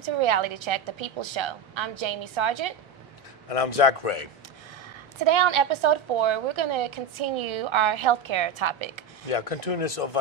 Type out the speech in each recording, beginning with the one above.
welcome to Reality Check, the People's Show. I'm Jamie Sargent. And I'm Zack. Today on episode 4, we're going to continue our healthcare topic. Yeah, continuous of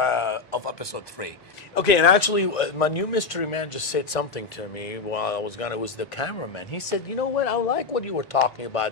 episode 3. Okay, and actually, my new mystery man just said something to me while I was gone. It was the cameraman. He said, you know what, I like what you were talking about,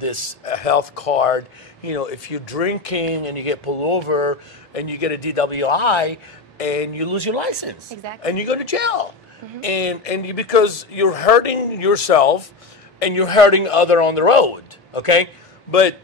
this health card. You know, if you're drinking and you get pulled over and you get a DWI and you lose your license. Exactly. And you go to jail. Mm-hmm. Because you're hurting yourself and you're hurting other on the road, okay? But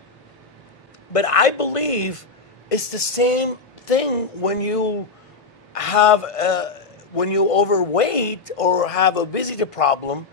I believe it's the same thing when you have when you overweight or have a obesity problem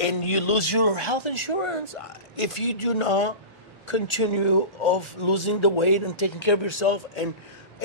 and you lose your health insurance. If you do not continue of losing the weight and taking care of yourself and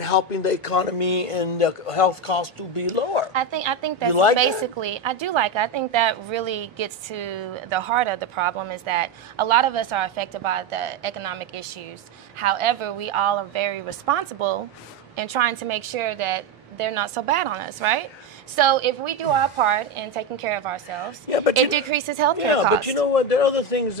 helping the economy and the health costs to be lower. I think that's basically, I do like it. I think that really gets to the heart of the problem, is that a lot of us are affected by the economic issues. However, we all are very responsible in trying to make sure that they're not so bad on us, right? So if we do our part in taking care of ourselves, it decreases healthcare costs. But you know what? There are other things.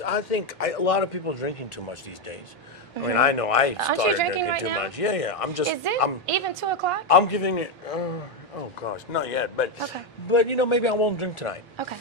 I think a lot of people are drinking too much these days. I mean, I know I started drinking too much. Yeah. Is it even 2 o'clock? I'm giving it. Oh gosh, not yet. But okay. But you know, maybe I won't drink tonight. Okay.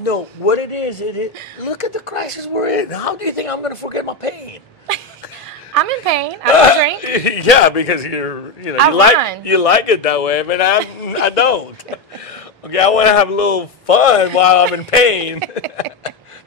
No, what it is. Look at the crisis we're in. How do you think I'm going to forget my pain? I'm in pain. I don't drink. Yeah, because you like it that way, but I don't. Okay, I want to have a little fun while I'm in pain.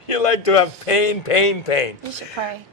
You like to have pain. You should pray.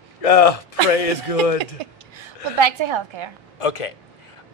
Pray is good. But back to healthcare. Okay,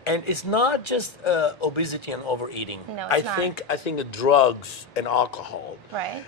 and it's not just obesity and overeating. No, it's not. I think the drugs and alcohol, right,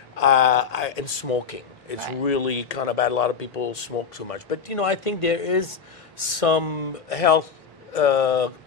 and smoking. It's really kind of bad. A lot of people smoke too much, but I think there is some health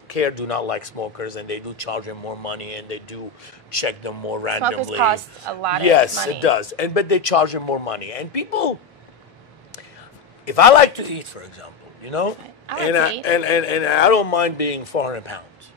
care do not like smokers, and they do charge them more money, and they do check them more randomly. Smokers cost a lot of money. Yes, it does, but they charge them more money, and people. If I like to eat, for example, and I don't mind being 400 pounds,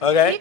okay?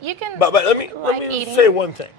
You can. But let me eating. say one thing.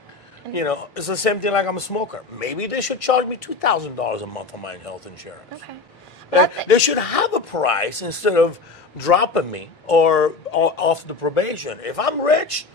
It's the same thing like I'm a smoker. Maybe they should charge me $2,000 a month on my health insurance. Okay. They should have a price instead of dropping me or off the probation. If I'm rich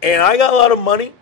and I got a lot of money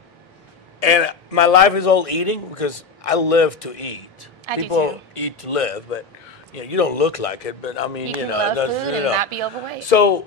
and my life is all eating, because I live to eat. People eat to live, but you don't look like it. But I mean, you can love food and not be overweight. So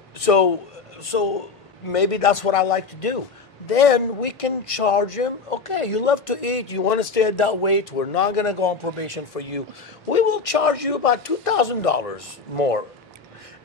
maybe that's what I like to do. Then we can charge him. Okay, you love to eat. You want to stay at that weight. We're not going to go on probation for you. We will charge you about $2,000 more.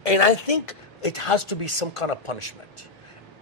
And I think it has to be some kind of punishment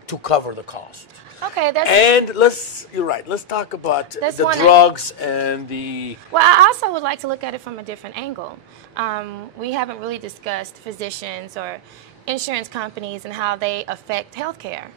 to cover the cost. Okay, you're right. Let's talk about the drugs and the. Well, I also would like to look at it from a different angle. We haven't really discussed physicians or insurance companies and how they affect healthcare.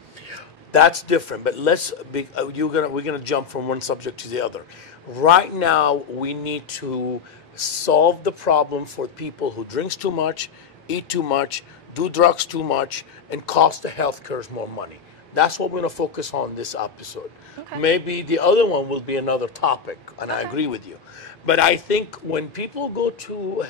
That's different, but we're gonna jump from one subject to the other. Right now, we need to solve the problem for people who drinks too much, eat too much, do drugs too much, and cost the healthcare more money. That's what we're going to focus on this episode. Okay. Maybe the other one will be another topic, and I agree with you. But I think when people go to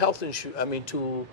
to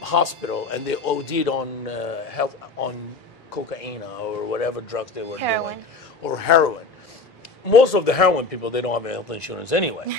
hospital and they OD'd on cocaine or whatever drugs they were doing, or heroin. Most of the heroin people, they don't have health insurance anyway.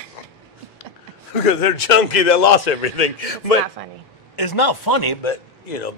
Because they're junkie, they lost everything. It's not funny. It's not funny, but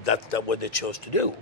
that's what they chose to do.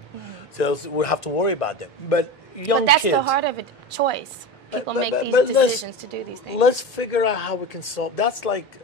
So we'll have to worry about them. But that's the heart of a choice. People make these decisions to do these things. Let's figure out how we can solve. That's like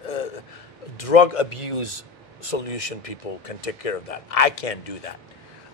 drug abuse solution. People can take care of that. I can't do that.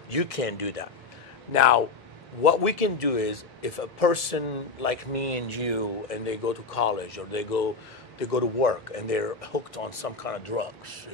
You can't do that. Now, what we can do is, if a person like me and you, and they go to college or they go to work and they're hooked on some kind of drugs,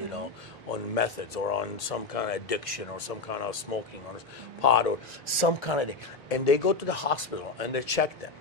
on methods or on some kind of addiction or some kind of smoking or pot or some kind of thing, and they go to the hospital and they check them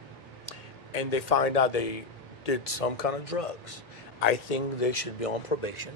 and they find out they did some kind of drugs, I think they should be on probation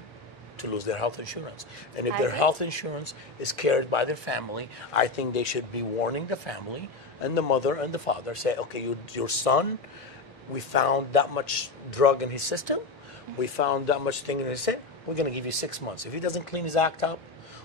to lose their health insurance. And if I their agree. health insurance is carried by their family, I think they should be warning the family and the mother and the father, say, okay, your son, we found that much drug in his system, we found that much thing in his system, we're going to give you 6 months. If he doesn't clean his act up,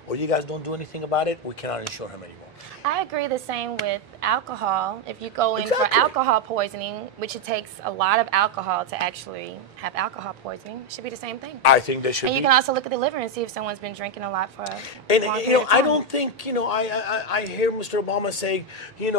or you guys don't do anything about it, we cannot insure him anymore. I agree the same with alcohol. If you go in Exactly. for alcohol poisoning, which it takes a lot of alcohol to actually have alcohol poisoning, it should be the same thing. I think they should And you can also look at the liver and see if someone's been drinking a lot for a And long you period know, of I time. don't think, I hear Mr. Obama saying,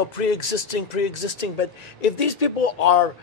pre-existing, but if these people are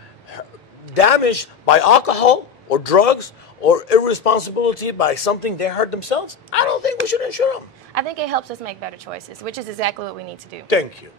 damaged by alcohol or drugs or irresponsibility by something they hurt themselves, I don't think we should insure them. I think it helps us make better choices, which is exactly what we need to do. Thank you.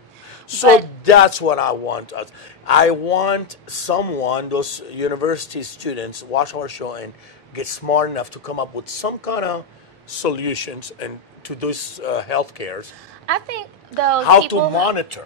So But- that's what I want. I want someone, those university students, watch our show and get smart enough to come up with some kind of solutions and to those health cares. I think those How people to monitor.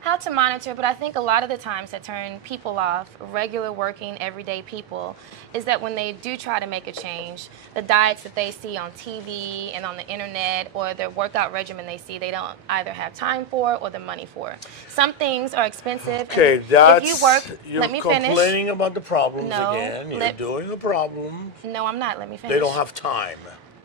how to monitor, but I think a lot of the times that turn people off, regular working, everyday people, is that when they do try to make a change, the diets that they see on TV and on the internet or the workout regimen they see, they don't either have time for or the money for. Some things are expensive. Okay, and that's, if you work, you're let me finish. complaining about the problems No, again. You're doing a problem. No, I'm not. Let me finish. They don't have time.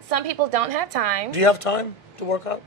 Some people don't have time. Do you have time to work out?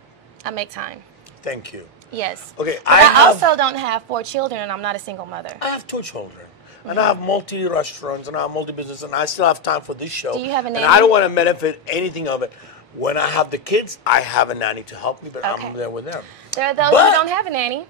I make time. Thank you. Yes. Okay, But I also don't have 4 children and I'm not a single mother. I have 2 children. And I have multi-restaurants and I have multi-business and I still have time for this show. Do you have a And nanny? I don't want to benefit anything of it. When I have the kids, I have a nanny to help me, but Okay. I'm there with them. There are those But- who don't have a nanny.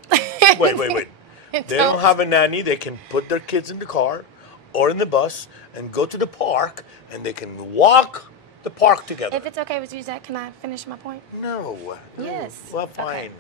Wait. They don't have a nanny. They can put their kids in the car or in the bus and go to the park and they can walk the park together. If it's okay with you, Zack, can I finish my point? No. Yes. Well, fine.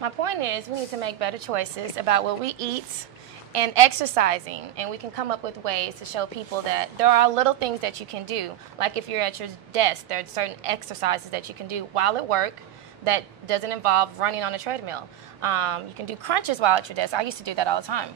My point is we need to make better choices about what we eat and exercising, and we can come up with ways to show people that there are little things that you can do. Like if you're at your desk, there are certain exercises that you can do while at work that doesn't involve running on a treadmill. You can do crunches while at your desk. I used to do that all the time.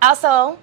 Also,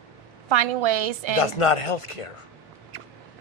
finding ways and... That's not health care.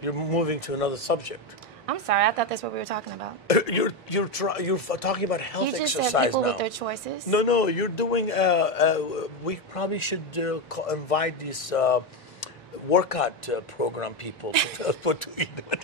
You're moving to another subject. I'm sorry, I thought that's what we were talking about. You're talking about health You just exercise said people now. with their choices. No, you're doing. We probably should invite these workout program people to put together.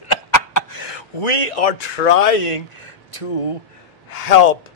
We are trying to help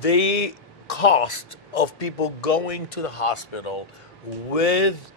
the cost of people going to the hospital with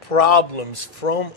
problems from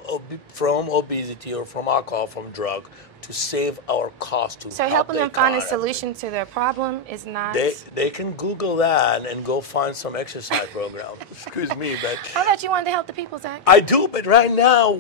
obesity or from alcohol, from drug, to save our cost to So help helping the them find a economy. solution to their problem is not... They can Google that and go find some exercise program. Excuse me, but I thought you wanted to help the people, Zack. I do. But right now,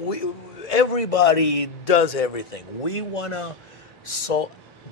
everybody does everything. We wanna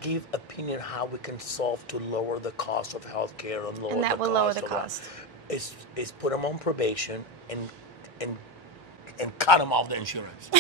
give opinion how we can solve to lower the cost of healthcare and lower And that the will cost lower the of cost. Is put them on probation and cut them off the insurance.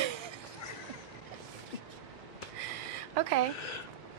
Okay.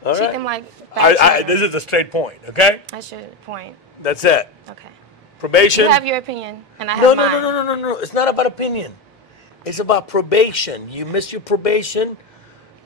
All Treat right? them like bad children. This is a straight point. Okay, That's your point. that's it. Okay. Probation. You have your opinion, and I have No. mine. It's not about opinion. It's about probation. You miss your probation,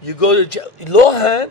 you go to jail. Lohan,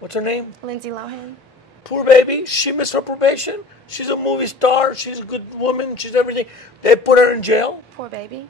what's her name? Lindsay Lohan. Poor baby. She missed her probation. She's a movie star. She's a good woman. She's everything. They put her in jail. Poor baby.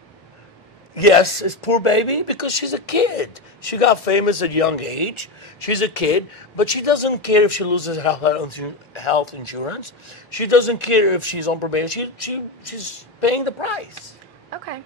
Yes, it's poor baby because she's a kid. She got famous at a young age. She's a kid, but she doesn't care if she loses health insurance. She doesn't care if she's on probation. She's paying the price. Okay.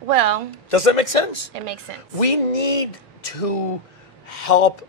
Well, Does that make sense? it makes sense. We need to help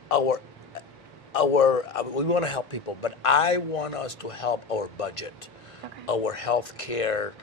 we want to help people, but I want us to help our budget, Okay. our health care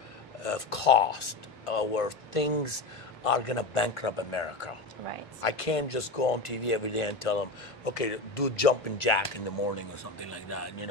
cost, our things are going to bankrupt America. Right. I can't just go on TV every day and tell them, okay, do jumping jack in the morning or something like that, and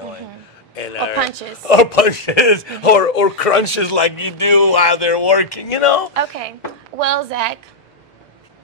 Or punches. or punches, or crunches like you do while they're working, Okay. Well, Zack,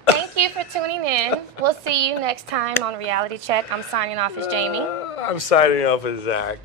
thank you for tuning in. We'll see you next time on Reality Check. I'm signing off as Jamie. I'm signing off as Zack.